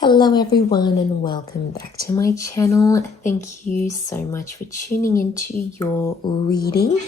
Hello everyone and welcome back to my channel. Thank you so much for tuning into your reading.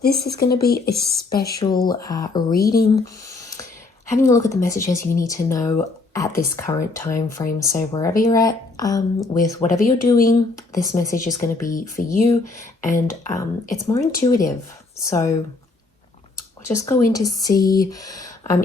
This is going to be a special reading, having a look at the messages you need to know at this current time frame. So wherever you're at with whatever you're doing, this message is going to be for you, and it's more intuitive. So we'll just go in to see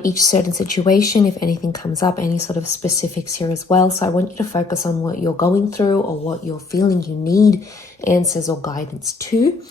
each certain situation, if anything comes up, any sort of specifics here as well. So I want you to focus on what you're going through or what you're feeling you need answers or guidance to.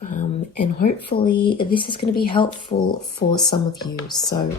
And hopefully this is going to be helpful for some of you. So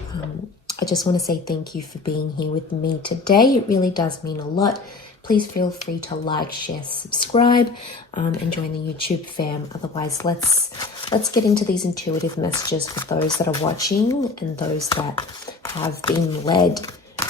I just want to say thank you for being here with me today. It really does mean a lot. Please feel free to like, share, subscribe, and join the YouTube fam. Otherwise, let's get into these intuitive messages for those that are watching and those that have been led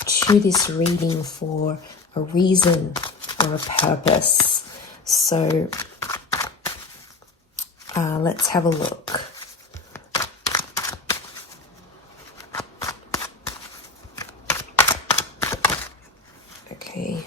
to this reading for a reason or a purpose. So let's have a look. Okay.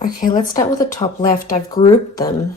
Okay, let's start with the top left. I've grouped them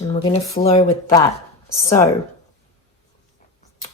and we're going to flow with that. So,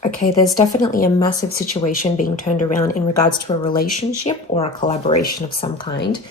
okay, there's definitely a massive situation being turned around in regards to a relationship or a collaboration of some kind.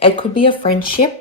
It could be a friendship.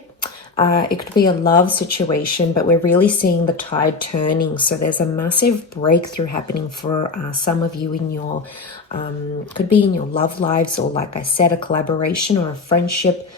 It could be a love situation, but we're really seeing the tide turning. So there's a massive breakthrough happening for some of you in your, could be in your love lives, or like I said, a collaboration or a friendship.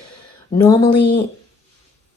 Normally,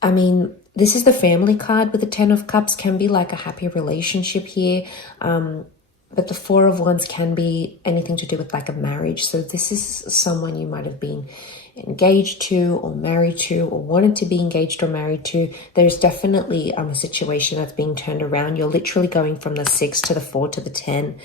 I mean, this is the family card with the Ten of Cups, can be like a happy relationship here. But the Four of Wands can be anything to do with like a marriage. So this is someone you might have been engaged to or married to or wanted to be engaged or married to. There's definitely a situation that's being turned around. You're literally going from the 6 to the 4 to the 10,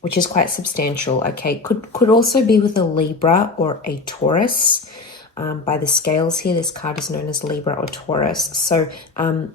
which is quite substantial. Okay, could also be with a Libra or a Taurus. By the scales here, this card is known as Libra or Taurus. So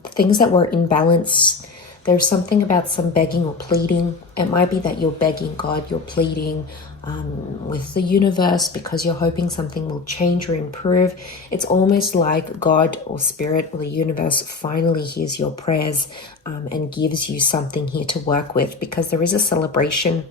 things that were in balance. There's something about some begging or pleading. It might be that you're begging God, you're pleading with the universe because you're hoping something will change or improve. It's almost like God or Spirit or the universe finally hears your prayers and gives you something here to work with, because there is a celebration.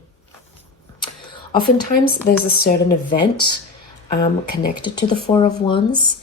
Oftentimes there's a certain event connected to the Four of Wands.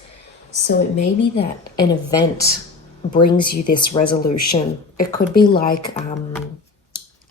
So it may be that an event brings you this resolution. It could be like an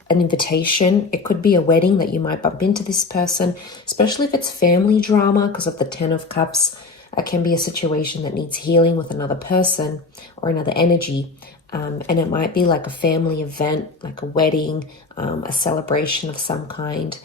invitation. It could be a wedding that you might bump into this person, especially if it's family drama because of the Ten of Cups. It can be a situation that needs healing with another person or another energy. And it might be like a family event, like a wedding, a celebration of some kind,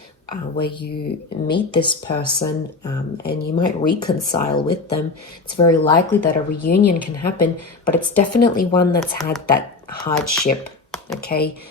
where you meet this person and you might reconcile with them. It's very likely that a reunion can happen, but it's definitely one that's had that hardship. Okay,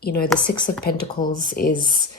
you know, the Six of Pentacles is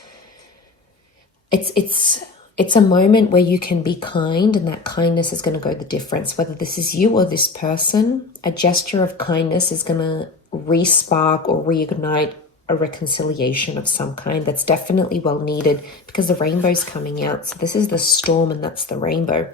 it's a moment where you can be kind, and that kindness is going to go the difference. Whether this is you or this person, a gesture of kindness is going to re-spark or reignite a reconciliation of some kind that's definitely well needed, because the rainbow's coming out. So this is the storm and that's the rainbow.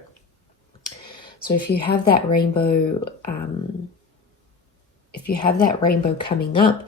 So if you have that rainbow, coming up,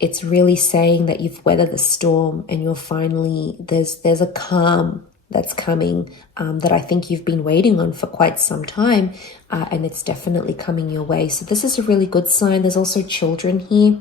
it's really saying that you've weathered the storm and you're finally, there's a calm that's coming that I think you've been waiting on for quite some time, and it's definitely coming your way. So this is a really good sign. There's also children here.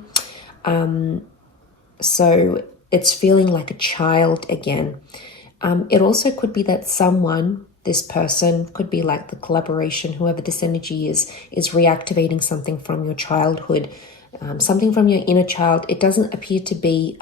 So it's feeling like a child again. It also could be that someone, this person, could be like the collaboration, whoever this energy is reactivating something from your childhood, something from your inner child. It doesn't appear to be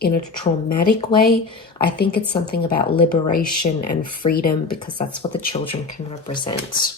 in a traumatic way. I think it's something about liberation and freedom, because that's what the children can represent.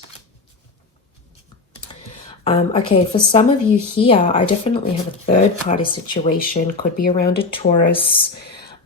Okay, for some of you here, I definitely have a third party situation. Could be around a Taurus.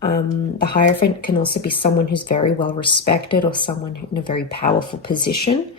The Hierophant can also be someone who's very well respected or someone in a very powerful position.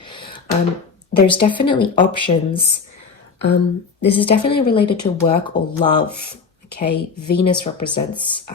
There's definitely options. This is definitely related to work or love. Okay, Venus represents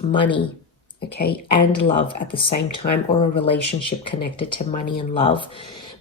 money, okay, and love at the same time, or a relationship connected to money and love.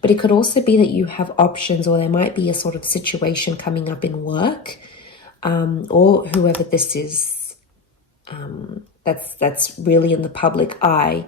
But it could also be that you have options, or there might be a sort of situation coming up in work, or whoever this is, that's really in the public eye.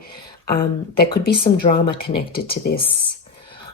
There could be some drama connected to this.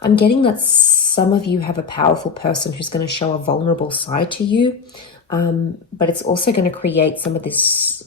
I'm getting that some of you have a powerful person who's going to show a vulnerable side to you, but it's also going to create some of this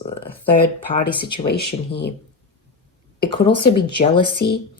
third-party situation here. It could also be jealousy.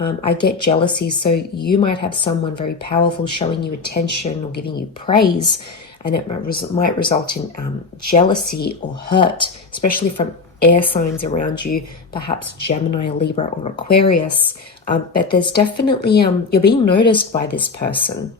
I get jealousy, so you might have someone very powerful showing you attention or giving you praise, and it might result in jealousy or hurt, especially from air signs around you, perhaps Gemini, Libra, or Aquarius. But there's definitely, you're being noticed by this person.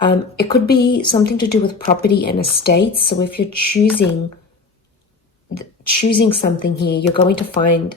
It could be something to do with property and estates. So if you're choosing something here, you're going to find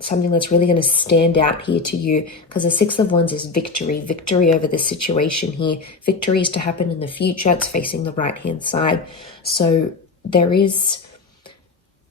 something that's really going to stand out here to you, because the Six of Wands is victory over the situation here. Victory is to happen in the future. It's facing the right-hand side. So there is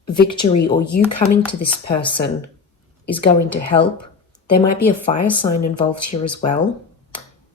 victory, or you coming to this person is going to help. There might be a fire sign involved here as well,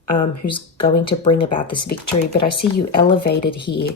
who's going to bring about this victory. But I see you elevated here.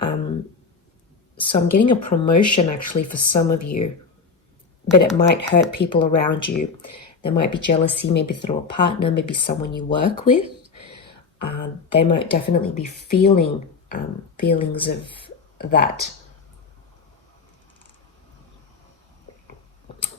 So I'm getting a promotion actually for some of you, but it might hurt people around you. There might be jealousy, maybe through a partner, maybe someone you work with. They might definitely be feeling feelings of that.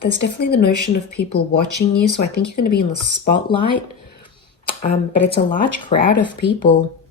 There's definitely the notion of people watching you, so I think you're going to be in the spotlight, but it's a large crowd of people,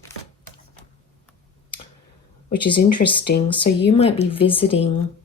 which is interesting. So you might be visiting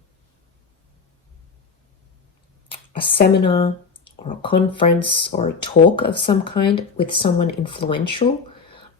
a seminar or a conference or a talk of some kind with someone influential.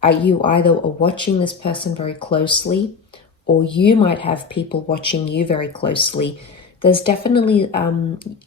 You either are watching this person very closely, or you might have people watching you very closely. There's definitely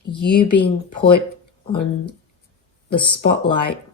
you being put on the spotlight,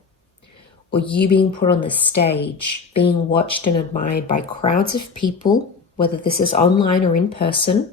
or you being put on the stage, being watched and admired by crowds of people, whether this is online or in person,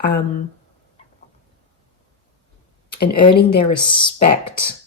and earning their respect,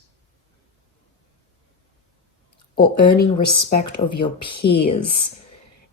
or earning respect of your peers.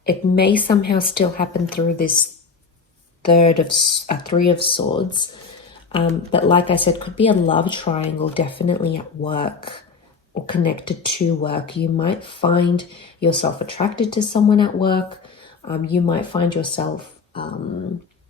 It may somehow still happen through this Three of Swords, but like I said, could be a love triangle, definitely at work or connected to work. You might find yourself attracted to someone at work. You might find yourself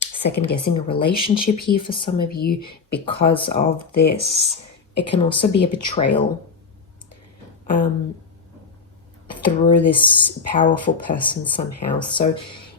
second guessing a relationship here for some of you because of this. It can also be a betrayal through this powerful person somehow. So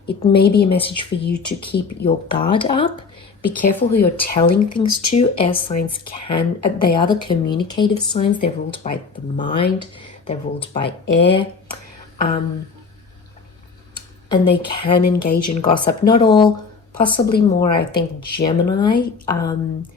it may be a message for you to keep your guard up. Be careful who you're telling things to. Air signs they are the communicative signs. They're ruled by the mind. They're ruled by air. And they can engage in gossip. Not all, possibly more, I think, Gemini and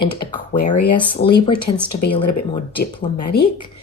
Aquarius. Libra tends to be a little bit more diplomatic,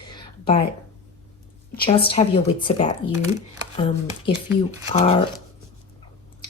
but just have your wits about you if you are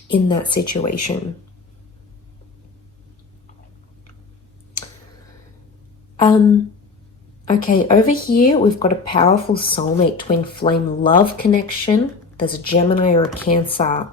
in that situation. Okay, over here we've got a powerful soulmate twin flame love connection. There's a Gemini or a Cancer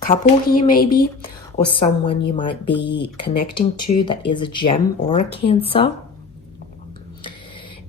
couple here maybe, or someone you might be connecting to that is a Gem or a Cancer.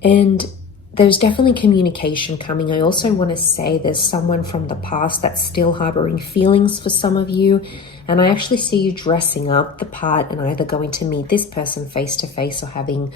And there's definitely communication coming. I also want to say there's someone from the past that's still harboring feelings for some of you. And I actually see you dressing up the part and either going to meet this person face to face or having,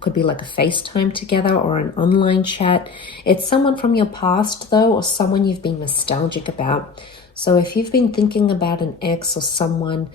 could be like a FaceTime together or an online chat. It's someone from your past though, or someone you've been nostalgic about. So if you've been thinking about an ex or someone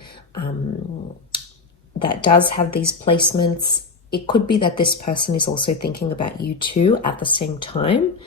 that does have these placements, it could be that this person is also thinking about you too at the same time.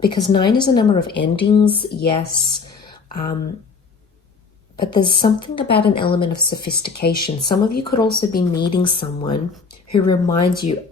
Because 9 is a number of endings, yes. But there's something about an element of sophistication. Some of you could also be meeting someone who reminds you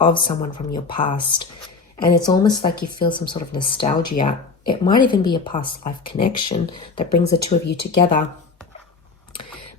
of someone from your past. And it's almost like you feel some sort of nostalgia. It might even be a past life connection that brings the two of you together.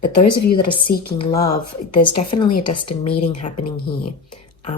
But those of you that are seeking love, there's definitely a destined meeting happening here,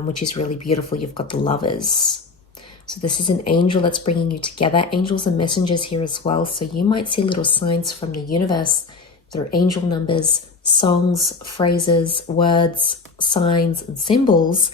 which is really beautiful. You've got the lovers. So this is an angel that's bringing you together. Angels are messengers here as well. So you might see little signs from the universe through angel numbers, songs, phrases, words, signs, and symbols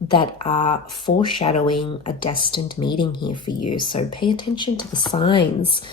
that are foreshadowing a destined meeting here for you. So pay attention to the signs.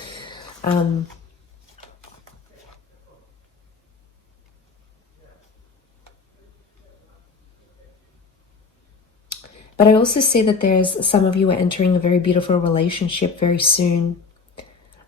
But I also see that there's some of you are entering a very beautiful relationship very soon.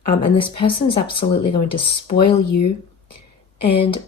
And this person is absolutely going to spoil you. And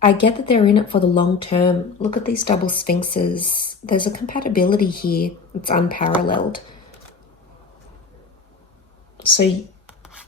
I get that they're in it for the long term. Look at these double sphinxes. There's a compatibility here. It's unparalleled. So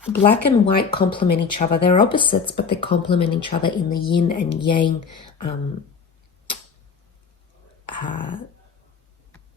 black and white complement each other. They're opposites, but they complement each other in the yin and yang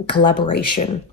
collaboration.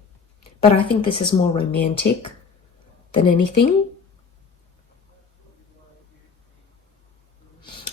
But I think this is more romantic than anything.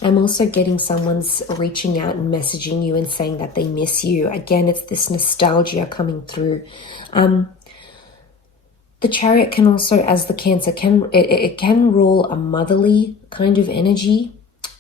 I'm also getting someone's reaching out and messaging you and saying that they miss you. Again, it's this nostalgia coming through. The Chariot can also, as the Cancer, it can rule a motherly kind of energy.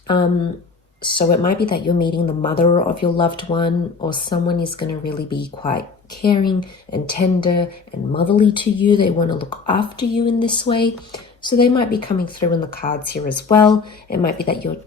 So it might be that you're meeting the mother of your loved one, or someone is going to really be quite caring and tender and motherly to you. They want to look after you in this way. So they might be coming through in the cards here as well. It might be that you're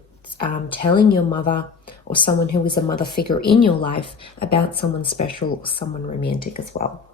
telling your mother or someone who is a mother figure in your life about someone special or someone romantic as well.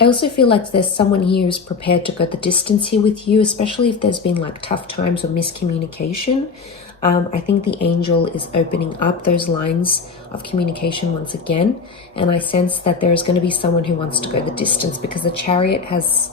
I also feel like there's someone here who's prepared to go the distance here with you, especially if there's been like tough times or miscommunication. I think the angel is opening up those lines of communication once again. And I sense that there is going to be someone who wants to go the distance, because the Chariot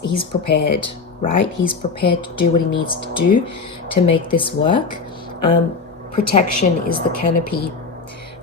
he's prepared, right? He's prepared to do what he needs to do to make this work. Protection is the canopy.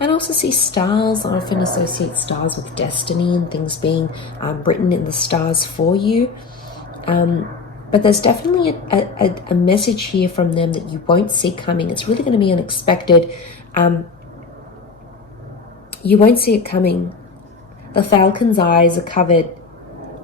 And I also see stars. I often associate stars with destiny and things being written in the stars for you. But there's definitely a message here from them that you won't see coming. It's really going to be unexpected. You won't see it coming. The falcon's eyes are covered.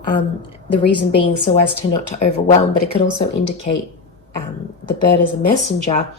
The reason being so as to not to overwhelm, but it could also indicate the bird as a messenger.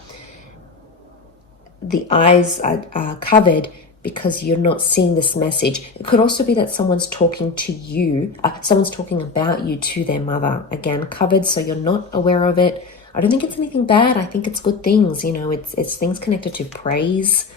The eyes are covered because you're not seeing this message. It could also be that someone's talking to you, someone's talking about you to their mother. Again, covered, so you're not aware of it. I don't think it's anything bad. I think it's good things. You know, it's things connected to praise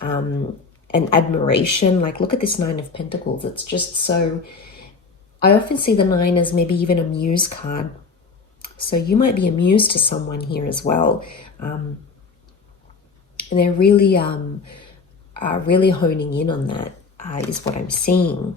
and admiration. Like, look at this Nine of Pentacles. It's just so... I often see the 9 as maybe even a muse card. So you might be a muse to someone here as well. And they're really honing in on that, is what I'm seeing.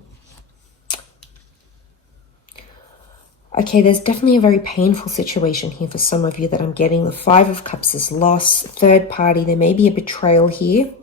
Okay, there's definitely a very painful situation here for some of you that I'm getting. The 5 of Cups is loss, third party. There may be a betrayal here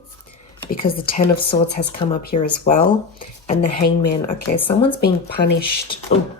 because the 10 of Swords has come up here as well. And the Hangman. Okay, someone's being punished. Oh,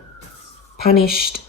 punished.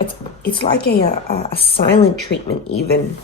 It's like a silent treatment even.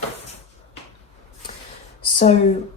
So,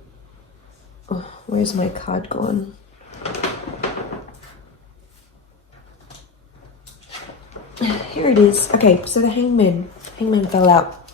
where's my card gone? Here it is. Okay, so the Hangman fell out.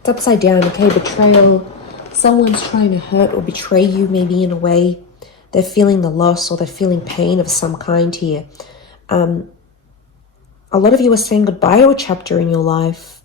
It's upside down. Okay, betrayal. Someone's trying to hurt or betray you, maybe in a way. They're feeling the loss or they're feeling pain of some kind here. A lot of you are saying goodbye to a chapter in your life.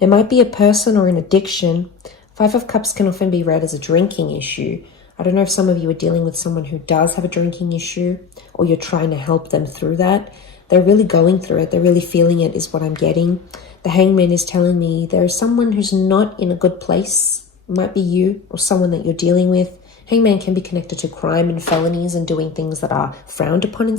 It might be a person or an addiction. 5 of Cups can often be read as a drinking issue. I don't know if some of you are dealing with someone who does have a drinking issue, or you're trying to help them through that. They're really going through it. They're really feeling it, is what I'm getting. The Hangman is telling me there is someone who's not in a good place. It might be you or someone that you're dealing with. Hangman can be connected to crime and felonies and doing things that are frowned upon in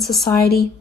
society.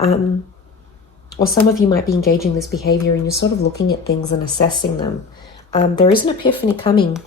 Or some of you might be engaging this behavior and you're sort of looking at things and assessing them. There is an epiphany coming.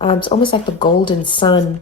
It's almost like the golden sun.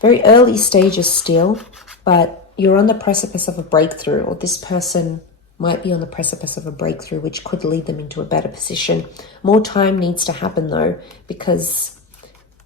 Very early stages still, but you're on the precipice of a breakthrough, or this person might be on the precipice of a breakthrough, which could lead them into a better position. More time needs to happen though, because,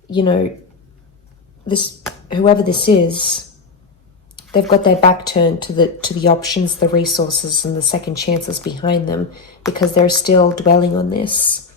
you know, whoever this is, they've got their back turned to the options, the resources, and the second chances behind them, because they're still dwelling on this.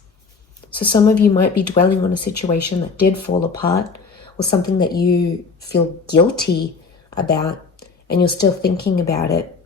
So some of you might be dwelling on a situation that did fall apart, or something that you feel guilty about, and you're still thinking about it.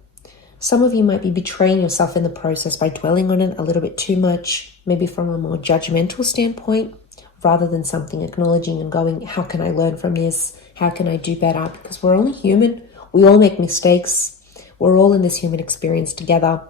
Some of you might be betraying yourself in the process by dwelling on it a little bit too much, maybe from a more judgmental standpoint, rather than something acknowledging and going, how can I learn from this? How can I do better? Because we're only human. We all make mistakes. We're all in this human experience together.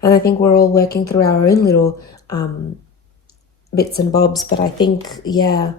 And I think we're all working through our own little bits and bobs. But I think, yeah,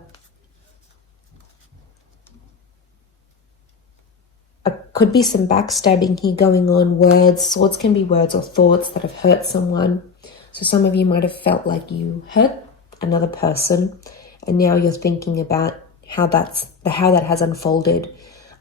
could be some backstabbing here going on. Words, swords can be words or thoughts that have hurt someone. So some of you might have felt like you hurt another person, and now you're thinking about how that has unfolded.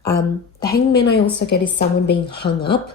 The hangman I also get is someone being hung up.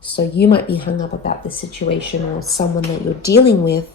So you might be hung up about this situation, or someone that you're dealing with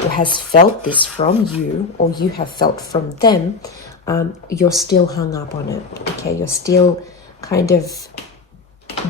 or has felt this from you, or you have felt from them. You're still hung up on it. Okay, you're still kind of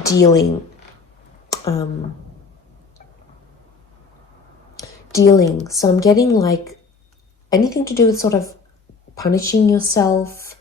dealing. So I'm getting like anything to do with sort of punishing yourself,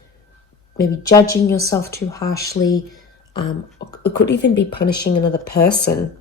maybe judging yourself too harshly. It could even be punishing another person.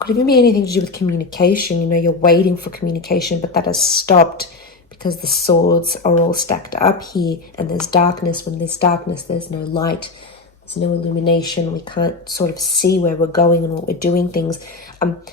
Could even be anything to do with communication. You know, you're waiting for communication, but that has stopped because the swords are all stacked up here, and there's darkness. When there's darkness, there's no light. There's no illumination. We can't sort of see where we're going and what we're doing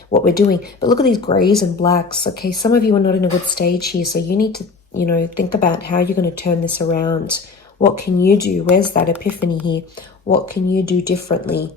what we're doing. But look at these grays and blacks. Okay, some of you are not in a good stage here, so you need to, you know, think about how you're going to turn this around. What can you do? Where's that epiphany here? What can you do differently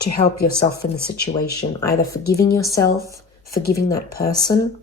to help yourself in the situation? Either forgiving yourself, forgiving that person,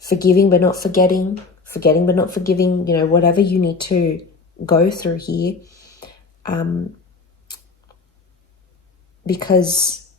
forgiving but not forgetting, forgetting but not forgiving, you know, whatever you need to go through here. Because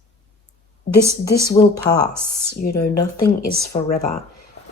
this will pass, you know, nothing is forever.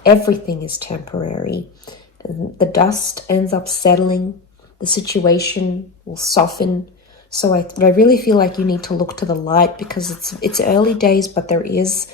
Everything is temporary. And the dust ends up settling. The situation will soften. So I really feel like you need to look to the light, because it's early days, but there is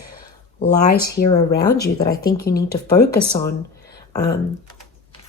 light here around you that I think you need to focus on. And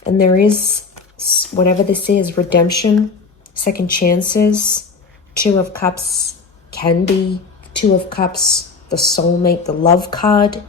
there is, whatever this is, redemption, second chances. Two of Cups can be Two of Cups, the soulmate, the love card.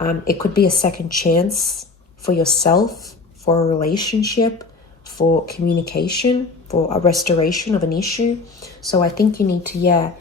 It could be a second chance for yourself, for a relationship, for communication, for a restoration of an issue. So I think you need to,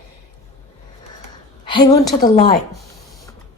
hang on to the light,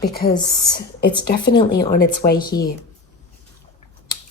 because it's definitely on its way here.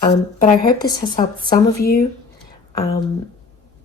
But I hope this has helped some of you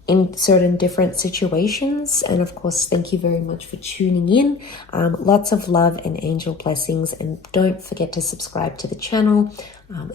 in certain different situations. And of course, thank you very much for tuning in. Lots of love and angel blessings. And don't forget to subscribe to the channel.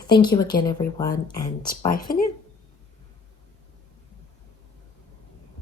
Thank you again, everyone. And bye for now.